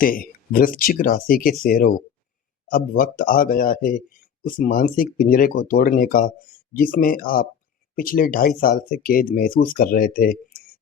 ते वृश्चिक राशि के शेरों, अब वक्त आ गया है उस मानसिक पिंजरे को तोड़ने का जिसमें आप पिछले 2.5 साल से कैद महसूस कर रहे थे।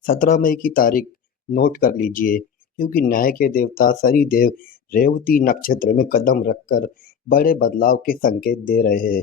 17 मई की तारीख नोट कर लीजिए, क्योंकि न्याय के देवता शनिदेव रेवती नक्षत्र में कदम रखकर बड़े बदलाव के संकेत दे रहे हैं।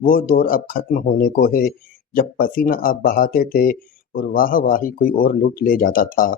वो दौर अब खत्म होने को है जब पसीना आप बहाते थे और वाहवाही कोई और लूट ले जाता था।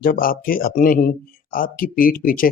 जब आपके अपने ही आपकी पीठ पीछे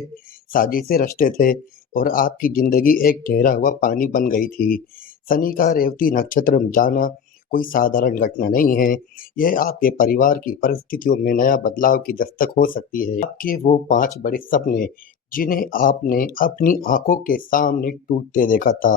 साजिशें रचते थे और आपकी जिंदगी एक ठहरा हुआ पानी बन गई थी। शनि का रेवती नक्षत्र में जाना कोई साधारण घटना नहीं है। यह आपके परिवार की परिस्थितियों में नया बदलाव की दस्तक हो सकती है। आपके वो 5 बड़े सपने जिन्हें आपने अपनी आंखों के सामने टूटते देखा था,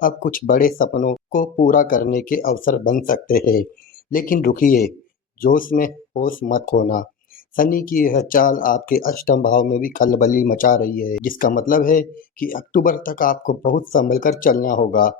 अब कुछ बड़े सपनों को पूरा करने के अवसर बन सकते हैं। लेकिन रुकिए, जोश में होश मत खोना। शनि की यह चाल आपके अष्टम भाव में भी खलबली मचा रही है, जिसका मतलब है कि अक्टूबर तक आपको बहुत संभल कर चलना होगा।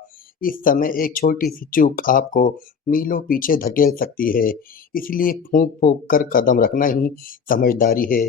इस समय एक छोटी सी चूक आपको मीलों पीछे धकेल सकती है, इसलिए फूंक फूंक कर कदम रखना ही समझदारी है।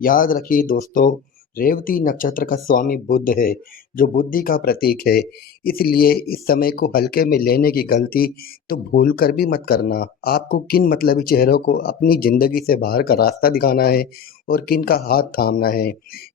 याद रखिए दोस्तों, रेवती नक्षत्र का स्वामी बुध है, जो बुद्धि का प्रतीक है। इसलिए इस समय को हल्के में लेने की गलती तो भूल कर भी मत करना। आपको किन मतलबी चेहरों को अपनी जिंदगी से बाहर का रास्ता दिखाना है और किन का हाथ थामना है,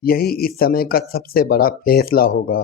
यही इस समय का सबसे बड़ा फैसला होगा।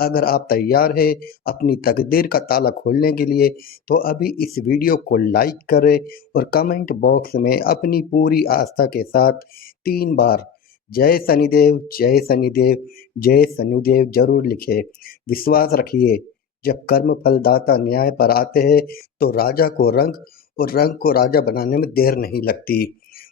अगर आप तैयार हैं अपनी तकदीर का ताला खोलने के लिए, तो अभी इस वीडियो को लाइक करें और कमेंट बॉक्स में अपनी पूरी आस्था के साथ 3 बार जय शनिदेव, जय शनिदेव, जय शनिदेव जरूर लिखें। विश्वास रखिए, जब कर्म फलदाता न्याय पर आते हैं तो राजा को रंग और रंग को राजा बनाने में देर नहीं लगती।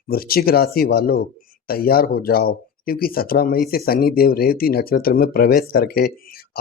वृश्चिक राशि वालों, तैयार हो जाओ, क्योंकि 17 मई से शनि देव रेवती नक्षत्र में प्रवेश करके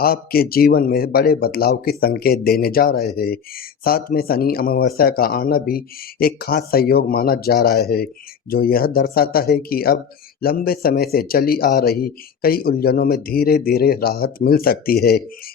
आपके जीवन में बड़े बदलाव के संकेत देने जा रहे हैं। साथ में शनि अमावस्या का आना भी एक खास संयोग माना जा रहा है, जो यह दर्शाता है कि अब लंबे समय से चली आ रही कई उलझनों में धीरे धीरे राहत मिल सकती है।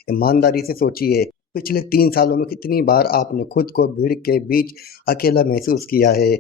ईमानदारी से सोचिए, पिछले 3 सालों में कितनी बार आपने खुद को भीड़ के बीच अकेला महसूस किया है,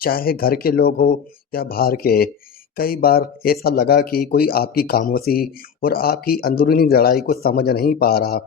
चाहे घर के लोग हो या बाहर के। कई बार ऐसा लगा कि कोई आपकी खामोशी और आपकी अंदरूनी लड़ाई को समझ नहीं पा रहा।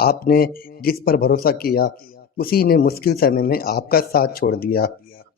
आपने जिस पर भरोसा किया, उसी ने मुश्किल समय में आपका साथ छोड़ दिया।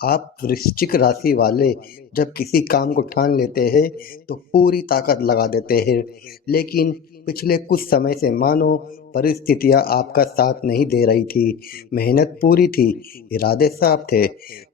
आप वृश्चिक राशि वाले जब किसी काम को ठान लेते हैं तो पूरी ताकत लगा देते हैं, लेकिन पिछले कुछ समय से मानो परिस्थितियां आपका साथ नहीं दे रही थी। मेहनत पूरी थी, इरादे साफ थे,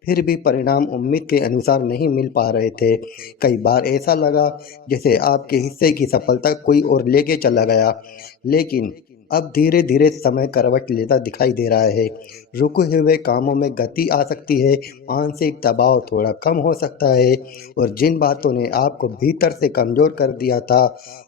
फिर भी परिणाम उम्मीद के अनुसार नहीं मिल पा रहे थे। कई बार ऐसा लगा जैसे आपके हिस्से की सफलता कोई और लेके चला गया, लेकिन अब धीरे धीरे समय करवट लेता दिखाई दे रहा है। रुके हुए कामों में गति आ सकती है, मानसिक दबाव थोड़ा कम हो सकता है, और जिन बातों ने आपको भीतर से कमजोर कर दिया था,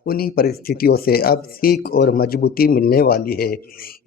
उन्हीं परिस्थितियों से अब सीख और मजबूती मिलने वाली है।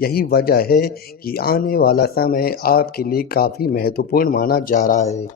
यही वजह है कि आने वाला समय आपके लिए काफ़ी महत्वपूर्ण माना जा रहा है।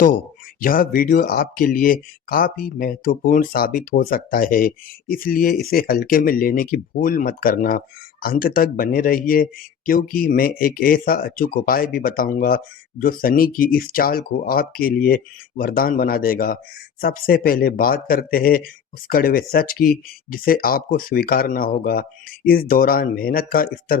तो यह वीडियो आपके लिए काफ़ी महत्वपूर्ण साबित हो सकता है, इसलिए इसे हल्के में लेने की भूल मत करना। अंत तक बने रहिए, क्योंकि मैं एक ऐसा अचूक उपाय भी बताऊंगा जो शनि की इस चाल को आपके लिए वरदान बना देगा। सबसे पहले बात करते हैं उस कड़वे सच की जिसे आपको स्वीकारना होगा। इस दौरान मेहनत का स्तर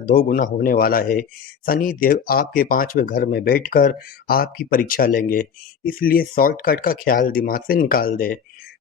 2 गुना होने वाला है। शनि देव आपके 5वें घर में बैठकर आपकी परीक्षा लेंगे, इसलिए शॉर्टकट का ख्याल दिमाग से निकाल दें।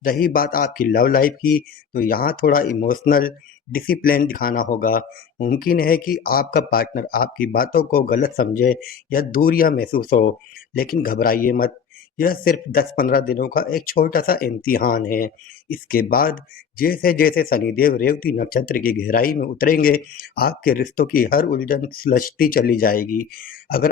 रही बात आपकी लव लाइफ की, तो यहाँ थोड़ा इमोशनल डिसिप्लिन दिखाना होगा। मुमकिन है कि आपका पार्टनर आपकी बातों को गलत समझे या दूरियां महसूस हो, लेकिन घबराइए मत। यह सिर्फ 10-15 दिनों का एक छोटा सा इम्तिहान है। इसके बाद जैसे जैसे शनिदेव रेवती नक्षत्र की गहराई में उतरेंगे, आपके रिश्तों की हर उलझन सुलझती चली जाएगी। अगर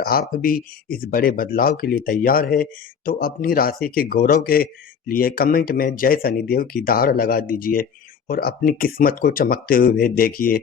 आप भी इस बड़े बदलाव के लिए तैयार है, तो अपनी राशि के गौरव के लिए कमेंट में जय शनिदेव की दाढ़ लगा दीजिए और अपनी किस्मत को चमकते हुए देखिए।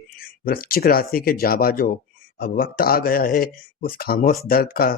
वृश्चिक राशि के जाबाजों, अब वक्त आ गया है उस खामोश दर्द का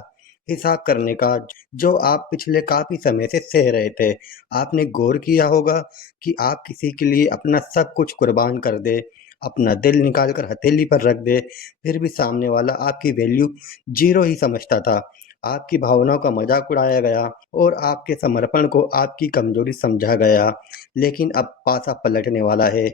हिसाब करने का जो आप पिछले काफी समय से सह रहे थे। आपने गौर किया होगा कि आप किसी के लिए अपना सब कुछ कुर्बान कर दे, अपना दिल निकाल कर हथेली पर रख दे, फिर भी सामने वाला आपकी वैल्यू जीरो ही समझता था। आपकी भावनाओं का मजाक उड़ाया गया और आपके समर्पण को आपकी कमजोरी समझा गया। लेकिन अब पासा पलटने वाला है।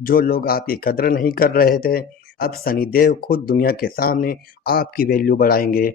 जो लोग आपकी कदर नहीं कर रहे थे, अब शनिदेव खुद दुनिया के सामने आपकी वैल्यू बढ़ाएंगे।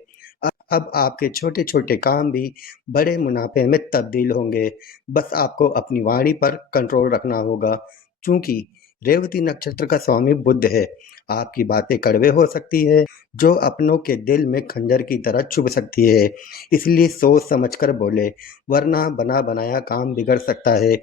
अब आपके छोटे छोटे काम भी बड़े मुनाफे में तब्दील होंगे। बस आपको अपनी वाणी पर कंट्रोल रखना होगा। चूंकि रेवती नक्षत्र का स्वामी बुध है, आपकी बातें कड़वे हो सकती है, जो अपनों के दिल में खंजर की तरह चुभ सकती है। इसलिए सोच समझकर बोले, वरना बना बनाया काम बिगड़ सकता है।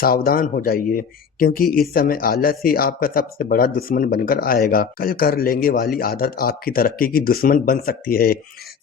सावधान हो जाइए, क्योंकि इस समय आलस ही आपका सबसे बड़ा दुश्मन बनकर आएगा। कल कर लेंगे वाली आदत आपकी तरक्की की दुश्मन बन सकती है।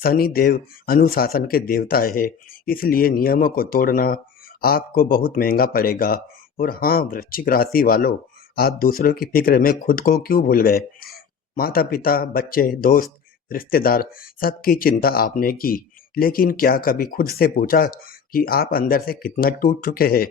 शनि देव अनुशासन के देवता है, इसलिए नियमों को तोड़ना आपको बहुत महंगा पड़ेगा। और हाँ, वृश्चिक राशि वालों, आप दूसरों की फिक्र में खुद को क्यों भूल गए? माता पिता, बच्चे, दोस्त, रिश्तेदार, सबकी चिंता आपने की, लेकिन क्या कभी खुद से पूछा कि आप अंदर से कितना टूट चुके हैं?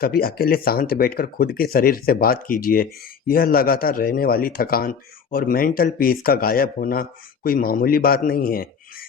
कभी अकेले शांत बैठकर खुद के शरीर से बात कीजिए। यह लगातार रहने वाली थकान और मेंटल पीस का गायब होना कोई मामूली बात नहीं है।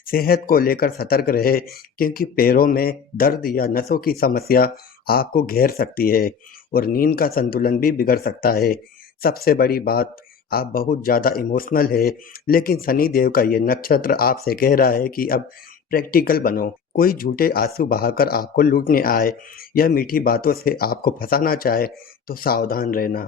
सेहत को लेकर सतर्क रहे, क्योंकि पैरों में दर्द या नसों की समस्या आपको घेर सकती है और नींद का संतुलन भी बिगड़ सकता है। सबसे बड़ी बात, आप बहुत ज़्यादा इमोशनल है, लेकिन शनि देव का ये नक्षत्र आपसे कह रहा है कि अब प्रैक्टिकल बनो। कोई झूठे आंसू बहाकर आपको लूटने आए या मीठी बातों से आपको फंसाना चाहे तो सावधान रहना।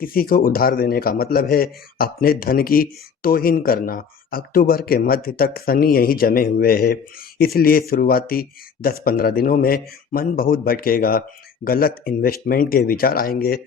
किसी को उधार देने का मतलब है अपने धन की तौहीन करना। अक्टूबर के मध्य तक शनि यहीं जमे हुए हैं, इसलिए शुरुआती 10-15 दिनों में मन बहुत भटकेगा, गलत इन्वेस्टमेंट के विचार आएंगे,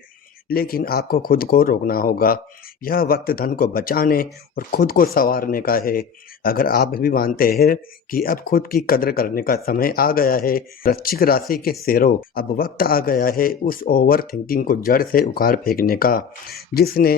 लेकिन आपको खुद को रोकना होगा। यह वक्त धन को बचाने और खुद को संवारने का है। अगर आप भी मानते हैं कि अब खुद की कद्र करने का समय आ गया है, वृश्चिक राशि के शेरों, अब वक्त आ गया है उस ओवर थिंकिंग को जड़ से उखाड़ फेंकने का, जिसने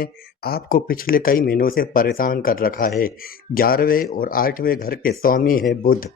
आपको पिछले कई महीनों से परेशान कर रखा है। 11वें और 8वें घर के स्वामी है बुध,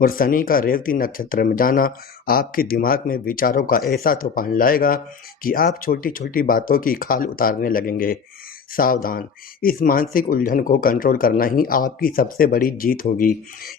और शनि का रेवती नक्षत्र में जाना आपके दिमाग में विचारों का ऐसा तूफान लाएगा कि आप छोटी छोटी बातों की खाल उतारने लगेंगे। सावधान, इस मानसिक उलझन को कंट्रोल करना ही आपकी सबसे बड़ी जीत होगी।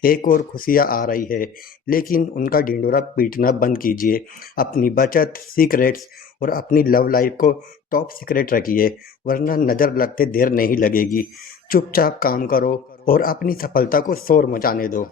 एक और खुशियाँ आ रही है, लेकिन उनका ढिंढोरा पीटना बंद कीजिए। अपनी बचत, सीक्रेट्स और अपनी लव लाइफ को टॉप सीक्रेट रखिए, वरना नज़र लगते देर नहीं लगेगी। चुपचाप काम करो और अपनी सफलता को शोर मचाने दो।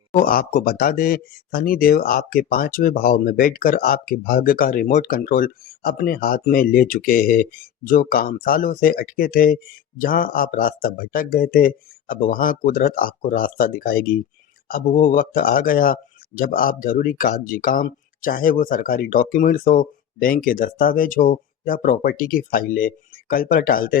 तो आपको बता दें, शनि देव आपके 5वें भाव में बैठकर आपके भाग्य का रिमोट कंट्रोल अपने हाथ में ले चुके हैं। जो काम सालों से अटके थे, जहां आप रास्ता भटक गए थे, अब वहां कुदरत आपको रास्ता दिखाएगी। अब वो वक्त आ गया जब आप जरूरी कागजी काम, चाहे वो सरकारी डॉक्यूमेंट्स हो, बैंक के दस्तावेज हो या प्रॉपर्टी की फाइलें, कल पर टालते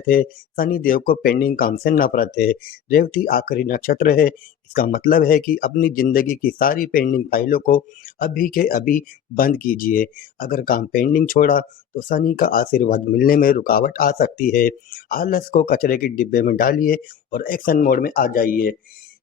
थे। शनि देव को पेंडिंग काम से नफरत है। रेवती आखिरी नक्षत्र है, इसका मतलब है कि अपनी ज़िंदगी की सारी पेंडिंग फाइलों को अभी के अभी बंद कीजिए। अगर काम पेंडिंग छोड़ा तो शनि का आशीर्वाद मिलने में रुकावट आ सकती है। आलस को कचरे के डिब्बे में डालिए और एक्शन मोड में आ जाइए।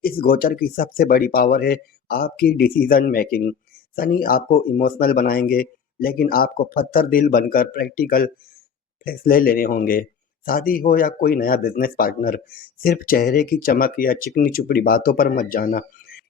इस गोचर की सबसे बड़ी पावर है आपकी डिसीजन मेकिंग। शनि आपको इमोशनल बनाएंगे, लेकिन आपको पत्थर दिल बनकर प्रैक्टिकल फैसले लेने होंगे। शादी हो या कोई नया बिजनेस पार्टनर, सिर्फ चेहरे की चमक या चिकनी चुपड़ी बातों पर मत जाना।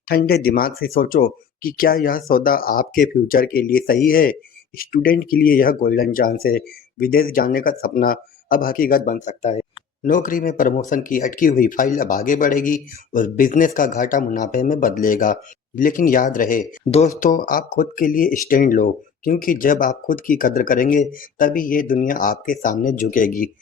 ठंडे दिमाग से सोचो कि क्या यह सौदा आपके फ्यूचर के लिए सही है। स्टूडेंट के लिए यह गोल्डन चांस है। विदेश जाने का सपना अब हकीकत बन सकता है। नौकरी में प्रमोशन की अटकी हुई फाइल अब आगे बढ़ेगी और बिजनेस का घाटा मुनाफे में बदलेगा। लेकिन याद रहे दोस्तों, आप खुद के लिए स्टैंड लो, क्योंकि जब आप खुद की कद्र करेंगे, तभी ये दुनिया आपके सामने झुकेगी।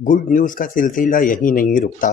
गुड न्यूज़ का सिलसिला यहीं नहीं रुकता।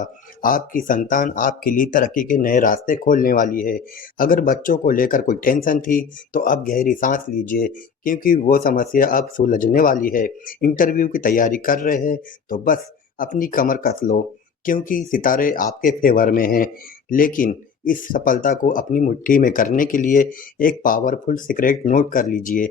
आपकी संतान आपके लिए तरक्की के नए रास्ते खोलने वाली है। अगर बच्चों को लेकर कोई टेंशन थी, तो अब गहरी सांस लीजिए, क्योंकि वो समस्या अब सुलझने वाली है। इंटरव्यू की तैयारी कर रहे हैं तो बस अपनी कमर कस लो, क्योंकि सितारे आपके फेवर में हैं। लेकिन इस सफलता को अपनी मुट्ठी में करने के लिए एक पावरफुल सीक्रेट नोट कर लीजिए।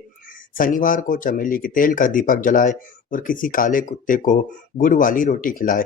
शनिवार को चमेली के तेल का दीपक जलाए और किसी काले कुत्ते को गुड़ वाली रोटी खिलाए।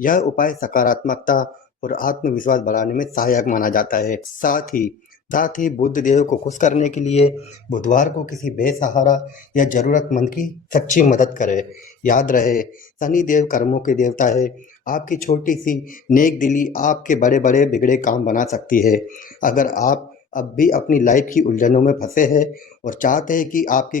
यह उपाय सकारात्मकता और आत्मविश्वास बढ़ाने में सहायक माना जाता है। साथ ही बुध देव को खुश करने के लिए बुधवार को किसी बेसहारा या जरूरतमंद की सच्ची मदद करें। याद रहे, शनि देव कर्मों के देवता है। आपकी छोटी सी नेक दिली आपके बड़े बड़े बिगड़े काम बना सकती है। अगर आप अब भी अपनी लाइफ की उलझनों में फंसे हैं और चाहते हैं कि आपकी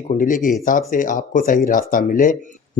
कुंडली के हिसाब से आपको सही रास्ता मिले।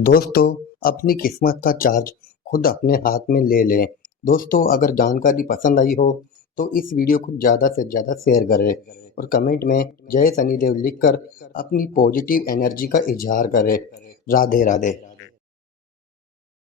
दोस्तों, अपनी किस्मत का चार्ज खुद अपने हाथ में ले लें। दोस्तों, अगर जानकारी पसंद आई हो तो इस वीडियो को ज़्यादा से ज़्यादा शेयर करें और कमेंट में जय शनिदेव लिखकर अपनी पॉजिटिव एनर्जी का इजहार करें। राधे राधे।